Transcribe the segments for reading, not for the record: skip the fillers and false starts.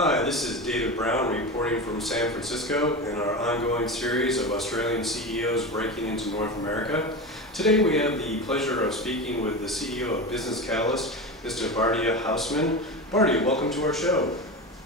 Hi, this is David Brown reporting from San Francisco in our ongoing series of Australian CEOs breaking into North America. Today we have the pleasure of speaking with the CEO of Business Catalyst, Mr. Bhartiya Hausman. Bhartiya, welcome to our show.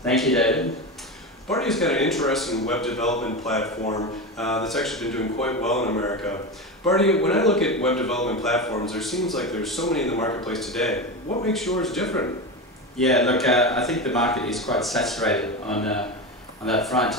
Thank you, David. Bhartiya's got an interesting web development platform that's actually been doing quite well in America. Bhartiya, when I look at web development platforms, there seems like there's so many in the marketplace today. What makes yours different? Yeah, look, I think the market is quite saturated on that front.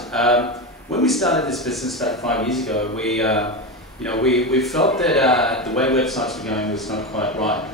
When we started this business about 5 years ago, we felt that the way websites were going was not quite right.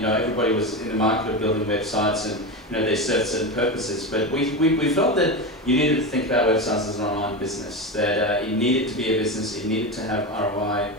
Everybody was in the market of building websites, and they served certain purposes. But we felt that you needed to think about websites as an online business. That it needed to be a business. It needed to have ROI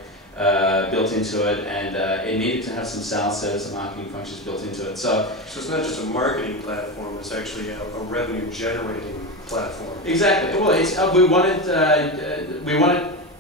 built into it, and it needed to have some sales, service, and marketing functions built into it. So it's not just a marketing platform; it's actually a revenue-generating platform. Exactly. Well, we wanted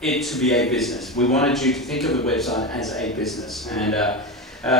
it to be a business. We wanted you to think of the website as a business, and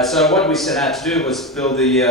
so what we set out to do was build the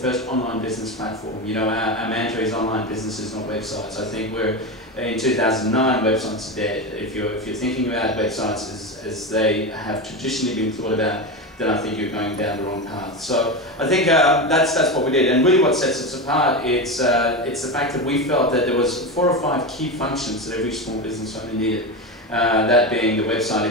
first online business platform. Our mantra is online businesses, not websites. I think we're in 2009, websites are dead. If you're thinking about websites as they have traditionally been thought about, then I think you're going down the wrong path. So I think that's what we did, and really what sets us apart, it's the fact that we felt that there was 4 or 5 key functions that every small business owner needed. That being the website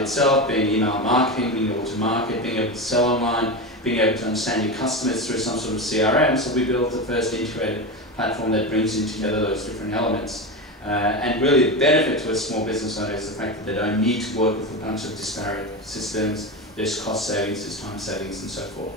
itself, being email marketing, being able to market, being able to sell online, being able to understand your customers through some sort of CRM. So we built the first integrated platform that brings in together those different elements. And really the benefit to a small business owner is the fact that they don't need to work with a bunch of disparate systems. There's cost savings, there's time savings, and so forth.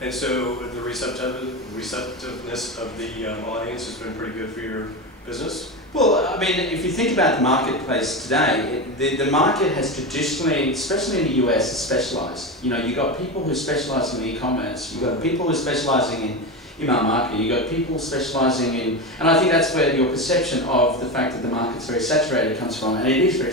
And so the receptiveness of the audience has been pretty good for your business? Well, I mean, if you think about the marketplace today, the market has traditionally, especially in the US, is specialized. You've got people who specialize in e-commerce, you've got people who are specializing in email marketing, you've got people specializing in, and I think that's where your perception of the fact that the market's very saturated comes from, and it is very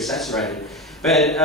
saturated. But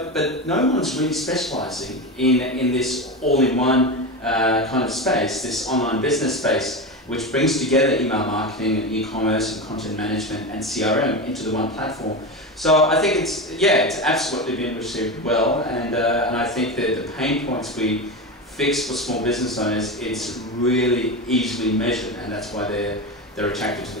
but no one's really specializing in this all-in-one kind of space, this online business space, which brings together email marketing and e-commerce and content management and CRM into the one platform. So I think it's absolutely been received well, and I think that the pain points we fix for small business owners, it's really easily measured, and that's why they're attracted to the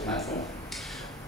platform.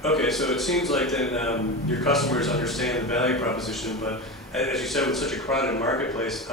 Okay, so it seems like then your customers understand the value proposition, but as you said, with such a crowded marketplace,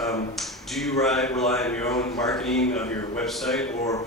do you rely on your own marketing of your website, or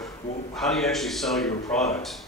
how do you actually sell your product?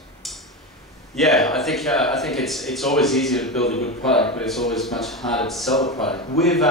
Yeah, I think it's always easier to build a good product, but it's always much harder to sell the product. We've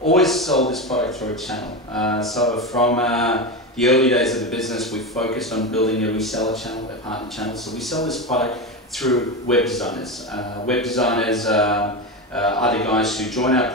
always sold this product through a channel. So from the early days of the business, we focused on building a reseller channel, a partner channel. So we sell this product through web designers. Web designers are the guys who join our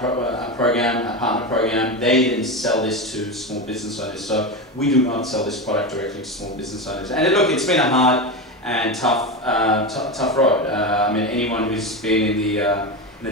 program, our partner program. They then sell this to small business owners. So we do not sell this product directly to small business owners. And look, it's been a hard and tough road. I mean, anyone who's been in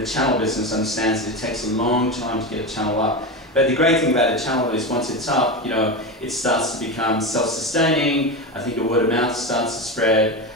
the channel business understands that it takes a long time to get a channel up. But the great thing about a channel is once it's up, it starts to become self-sustaining. I think the word of mouth starts to spread.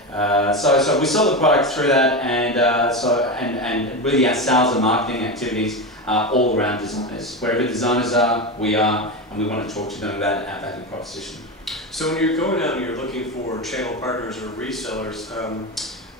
So we sell the product through that, and really our sales and marketing activities are all around designers. Wherever designers are, we are, and we want to talk to them about our value proposition. So when you're going out and you're looking for channel partners or resellers,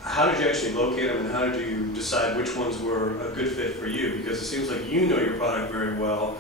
how did you actually locate them, and how did you decide which ones were a good fit for you? Because it seems like you know your product very well.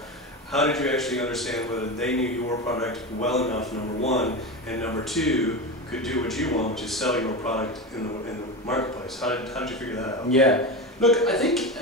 How did you actually understand whether they knew your product well enough, number one, and number two, could do what you want, which is sell your product in the marketplace? How did you figure that out? Yeah, look, I think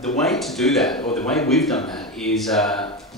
the way to do that, or the way we've done that, is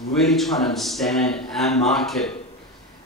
really trying to understand our market,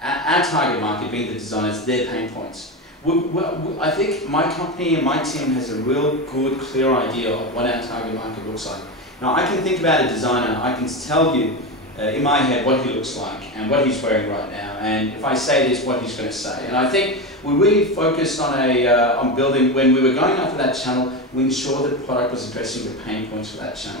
our target market, being the designers, their pain points. I think my company and my team has a real good, clear idea of what our target market looks like. Now, I can think about a designer, I can tell you in my head what he looks like and what he's wearing right now, and if I say this, what he's going to say. And I think we really focused on building, when we were going after that channel, we ensured that the product was addressing the pain points for that channel.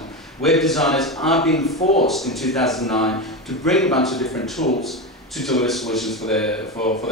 Web designers are being forced in 2009 to bring a bunch of different tools to deliver solutions for their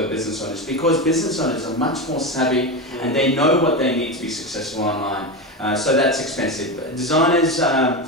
business owners, because business owners are much more savvy and they know what they need to be successful online. So that's expensive. Designers, are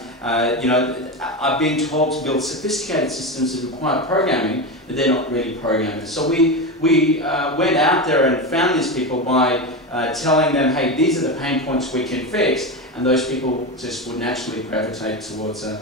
being told to build sophisticated systems that require programming, but they're not really programmers. So we went out there and found these people by telling them, hey, these are the pain points we can fix, and those people just would naturally gravitate towards our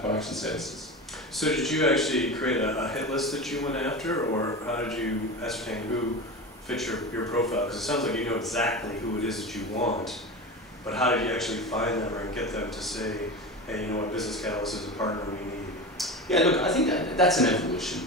products and services. So did you actually create a hit list that you went after, or how did you ascertain who fits your profile? Because it sounds like you know exactly who it is that you want, but how did you actually find them or get them to say, hey, you know what, Business Catalyst is a partner we need? Yeah, look, I think that's an evolution.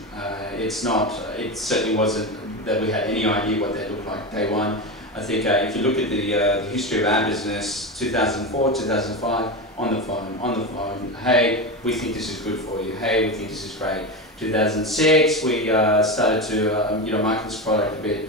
It's not, it certainly wasn't that we had any idea what they looked like day one. I think if you look at the history of our business, 2004, 2005, on the phone, hey, we think this is good for you, hey, we think this is great. 2006, we started to market this product a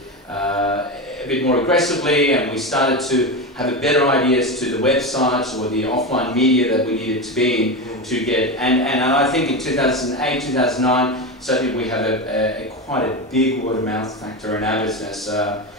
bit more aggressively, and we started to have a better idea as to the websites or the offline media that we needed to be in to get, and I think in 2008, 2009, certainly we have quite a big word of mouth factor in our business.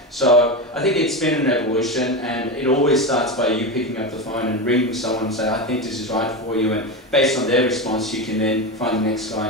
So I think it's been an evolution, and it always starts by you picking up the phone and ringing someone and say, I think this is right for you, and based on their response you can then find the next guy,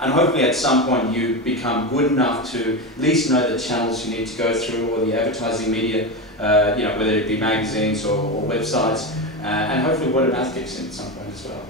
and hopefully at some point you become good enough to at least know the channels you need to go through, or the advertising media, whether it be magazines or websites, and hopefully word of mouth kicks in at some point as well.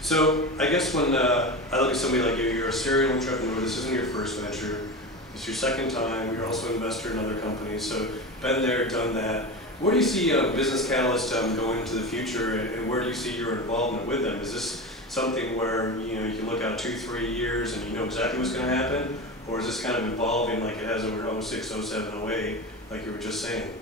So I guess when I look at somebody like you, you're a serial entrepreneur, this isn't your first venture. It's your second time. You're also an investor in other companies, so been there, done that. Where do you see Business Catalyst going into the future, and where do you see your involvement with them? Is this something where you can look out 2-3 years and you know exactly what's going to happen, or is this kind of evolving like it has over 06, 07, 08, like you were just saying?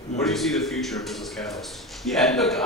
Where do you see the future of Business Catalyst? Yeah, look,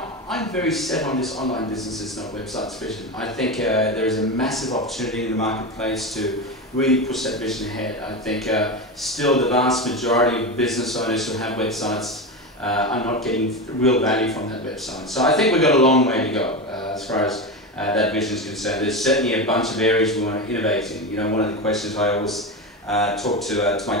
I'm very set on this online businesses, not websites vision. I think there is a massive opportunity in the marketplace to really push that vision ahead. I think still the vast majority of business owners who have websites are not getting real value from that website. So I think we've got a long way to go as far as that vision is concerned. There's certainly a bunch of areas we want to innovate in. One of the questions I always talk to my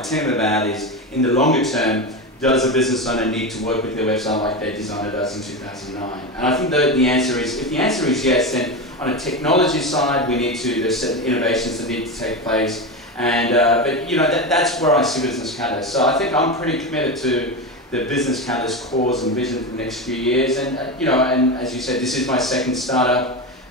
team about is, in the longer term, does a business owner need to work with their website like their designer does in 2009? And I think the answer is, if the answer is yes, then on a technology side, there's certain innovations that need to take place. And that's where I see Business Catalyst. So I think I'm pretty committed to the Business Catalyst cause and vision for the next few years. And and as you said, this is my second startup.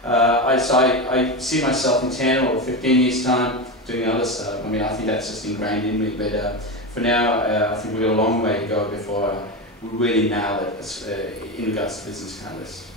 I see myself in 10 or 15 years' time doing another startup. I think that's just ingrained in me. But for now, I think we've got a long way to go before we really nail it in regards to Business Catalyst.